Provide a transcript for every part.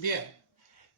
Bien,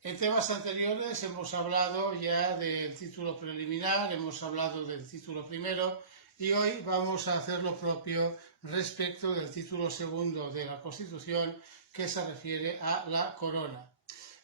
en temas anteriores hemos hablado ya del título preliminar, hemos hablado del título primero y hoy vamos a hacer lo propio respecto del título segundo de la Constitución, que se refiere a la corona.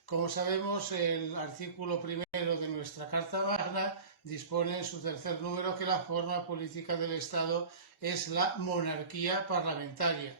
Como sabemos, el artículo primero de nuestra Carta Magna dispone en su tercer número que la forma política del Estado es la monarquía parlamentaria.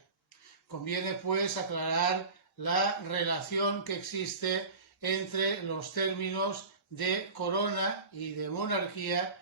Conviene, pues, aclarar la relación que existe entre los términos de corona y de monarquía,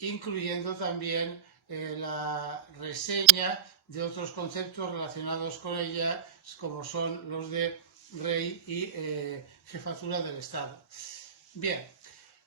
incluyendo también la reseña de otros conceptos relacionados con ella, como son los de rey y jefatura del Estado. Bien,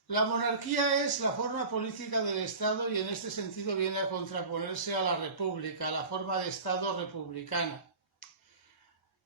la monarquía es la forma política del Estado y en este sentido viene a contraponerse a la república, a la forma de Estado republicana.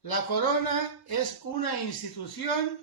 La corona es una institución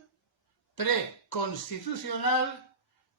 preconstitucional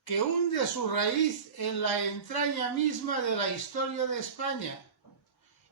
que hunde su raíz en la entraña misma de la historia de España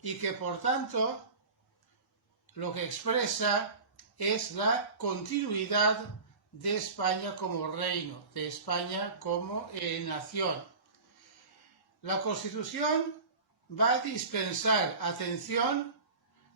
y que, por tanto, lo que expresa es la continuidad de España como reino, de España como nación. La Constitución va a dispensar atención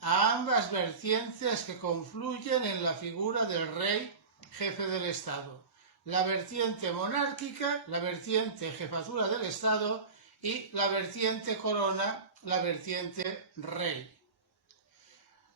a ambas vertientes que confluyen en la figura del rey, jefe del Estado. La vertiente monárquica, la vertiente jefatura del Estado y la vertiente corona, la vertiente rey.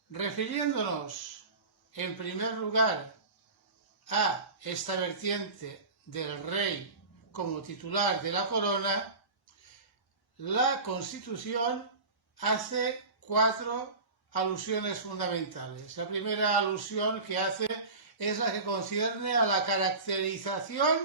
Refiriéndonos, en primer lugar, a esta vertiente del rey como titular de la corona, la Constitución hace 4 alusiones fundamentales. La primera alusión que hace es la que concierne a la caracterización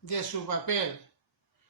de su papel.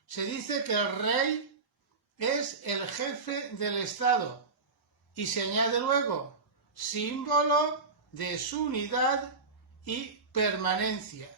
Se dice que el rey es el jefe del Estado y se añade luego símbolo de su unidad y permanencia.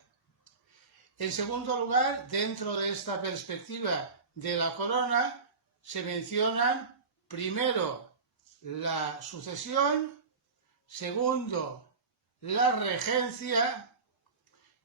En segundo lugar, dentro de esta perspectiva de la corona, se mencionan primero la sucesión, segundo la regencia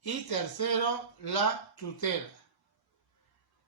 y tercero la tutela.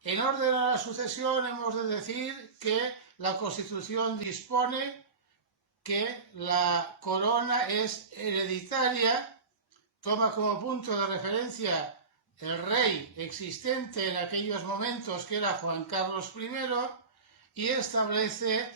En orden a la sucesión hemos de decir que la Constitución dispone que la corona es hereditaria, toma como punto de referencia el rey existente en aquellos momentos, que era Juan Carlos I, y establece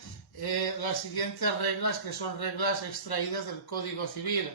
las siguientes reglas, que son reglas extraídas del Código Civil.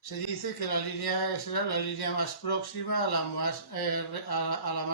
Se dice que la línea será la línea más próxima a la más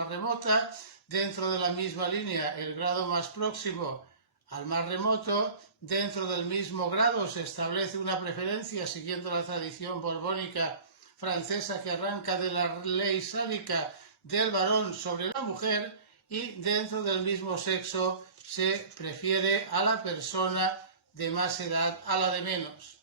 remota, dentro de la misma línea el grado más próximo al más remoto, dentro del mismo grado se establece una preferencia siguiendo la tradición borbónica francesa que arranca de la ley sálica del varón sobre la mujer, y dentro del mismo sexo se prefiere a la persona de más edad a la de menos.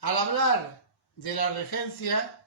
Al hablar de la regencia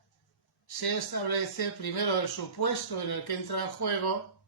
se establece primero el supuesto en el que entra en juego,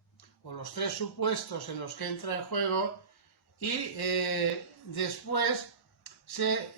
o los 3 supuestos en los que entra en juego, y después se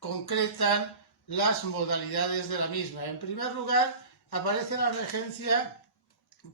concretan las modalidades de la misma. En primer lugar, aparece la regencia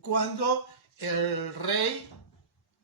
cuando el rey,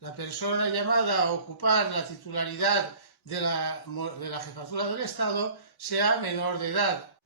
la persona llamada a ocupar la titularidad de la jefatura del Estado, sea menor de edad.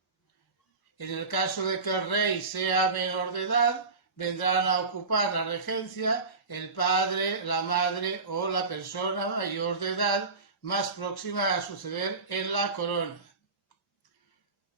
En el caso de que el rey sea menor de edad, vendrán a ocupar la regencia el padre, la madre o la persona mayor de edad más próxima a suceder en la corona.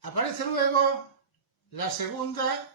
Aparece luego la segunda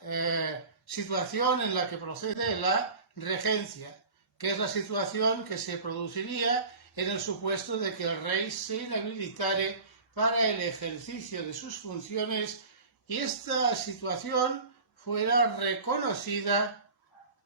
situación en la que procede la regencia, que es la situación que se produciría en el supuesto de que el rey se inhabilitare para el ejercicio de sus funciones y esta situación fuera reconocida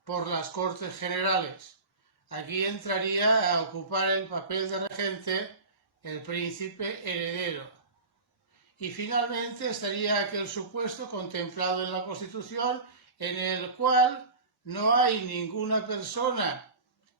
por las Cortes Generales. Aquí entraría a ocupar el papel de regente el príncipe heredero. Y finalmente estaría aquel supuesto contemplado en la Constitución en el cual no hay ninguna persona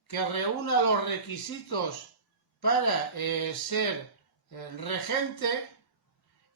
que reúna los requisitos para ser regente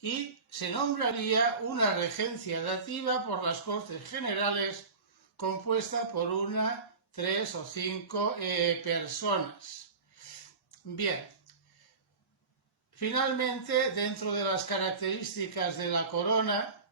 y se nombraría una regencia dativa por las Cortes Generales compuesta por una, 3 o 5 personas. Bien, finalmente, dentro de las características de la corona,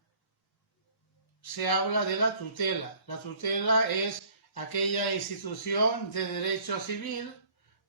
se habla de la tutela. La tutela es aquella institución de derecho civil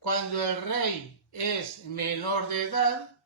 cuando el rey es menor de edad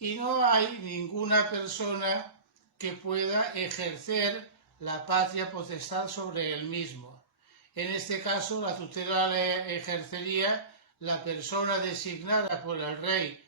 y no hay ninguna persona que pueda ejercer la patria potestad sobre él mismo. En este caso, la tutela le ejercería la persona designada por el rey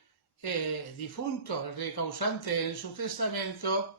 difunto, el rey causante en su testamento,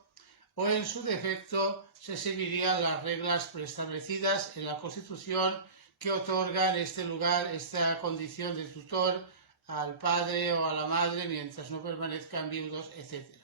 o en su defecto se seguirían las reglas preestablecidas en la Constitución que otorgan este lugar, esta condición de tutor al padre o a la madre mientras no permanezcan viudos, etc.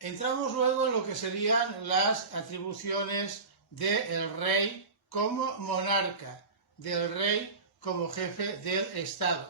Entramos luego en lo que serían las atribuciones del rey como monarca, del rey como jefe del Estado.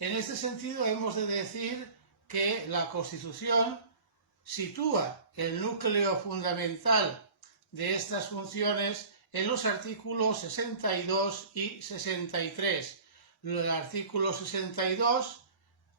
En este sentido hemos de decir que la Constitución sitúa el núcleo fundamental de estas funciones en los artículos 62 y 63. El artículo 62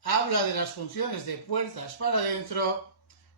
habla de las funciones de puertas para adentro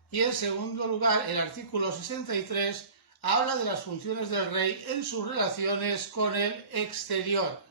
y en segundo lugar el artículo 63 habla de las funciones del rey en sus relaciones con el exterior.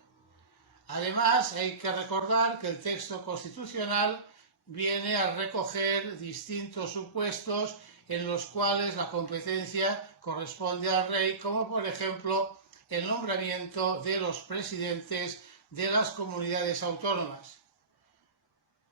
Además, hay que recordar que el texto constitucional viene a recoger distintos supuestos en los cuales la competencia corresponde al rey, como por ejemplo el nombramiento de los presidentes de las comunidades autónomas.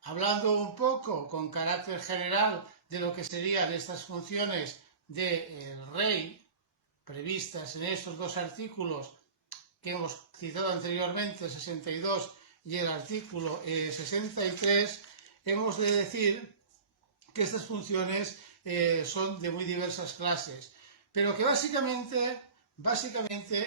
Hablando un poco con carácter general de lo que serían estas funciones del rey, previstas en estos dos artículos que hemos citado anteriormente, el 62 y el artículo 63, hemos de decir que estas funciones son de muy diversas clases, pero que básicamente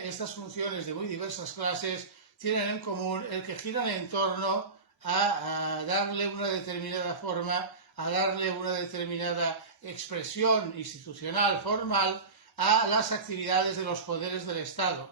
estas funciones de muy diversas clases tienen en común el que giran en torno a darle una determinada forma, a darle una determinada expresión institucional, formal, a las actividades de los poderes del Estado.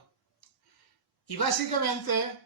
Y básicamente,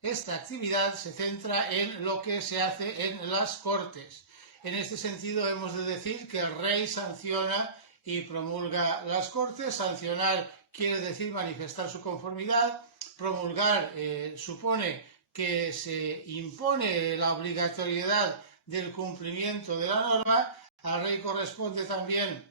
esta actividad se centra en lo que se hace en las Cortes. En este sentido, hemos de decir que el rey sanciona y promulga las Cortes. Sancionar quiere decir manifestar su conformidad. Promulgar supone que se impone la obligatoriedad del cumplimiento de la norma. Al rey corresponde también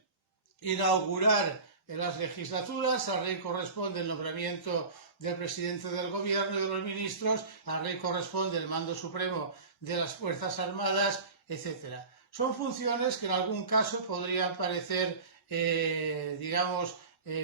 inaugurar en las legislaturas, al rey corresponde el nombramiento del presidente del gobierno y de los ministros, al rey corresponde el mando supremo de las Fuerzas Armadas, etc. Son funciones que en algún caso podrían parecer,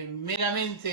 meramente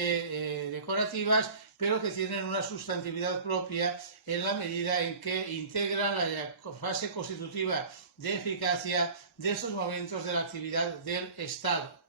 decorativas, pero que tienen una sustantividad propia en la medida en que integran la fase constitutiva de eficacia de estos momentos de la actividad del Estado.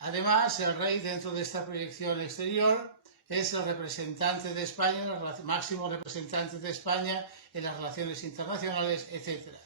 Además, el rey, dentro de esta proyección exterior, es el representante de España, el máximo representante de España en las relaciones internacionales, etc.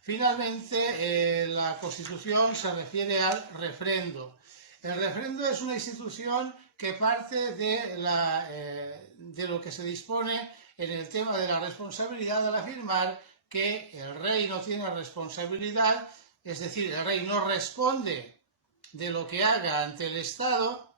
Finalmente, la Constitución se refiere al refrendo. El refrendo es una institución que parte de lo que se dispone en el tema de la responsabilidad al afirmar que el rey no tiene responsabilidad, es decir, el rey no responde de lo que haga ante el Estado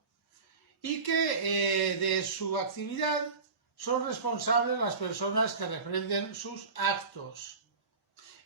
y que de su actividad son responsables las personas que refrenden sus actos.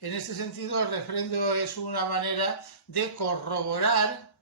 En este sentido, el refrendo es una manera de corroborar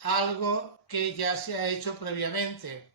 algo que ya se ha hecho previamente.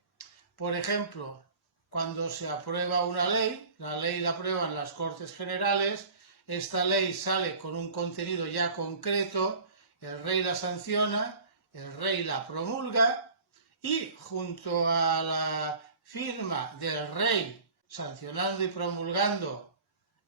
Por ejemplo, cuando se aprueba una ley, la ley la aprueban las Cortes Generales, esta ley sale con un contenido ya concreto, el rey la sanciona, el rey la promulga y junto a la firma del rey sancionando y promulgando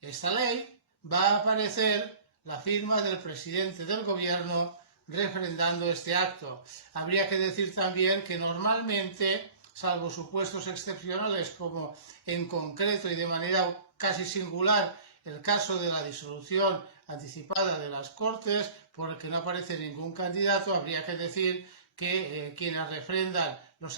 esta ley va a aparecer la firma del presidente del gobierno refrendando este acto. Habría que decir también que normalmente, salvo supuestos excepcionales como en concreto y de manera casi singular el caso de la disolución anticipada de las Cortes, por el que no aparece ningún candidato, habría que decir que quienes refrendan los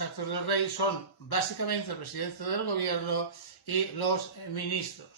actos del rey son básicamente el presidente del gobierno y los ministros.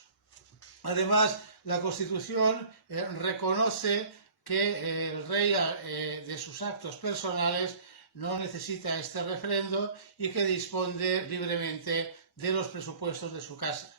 Además, la Constitución reconoce que el rey de sus actos personales no necesita este refrendo y que dispone libremente de los presupuestos de su casa.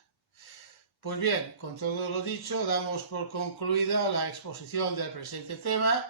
Pues bien, con todo lo dicho, damos por concluida la exposición del presente tema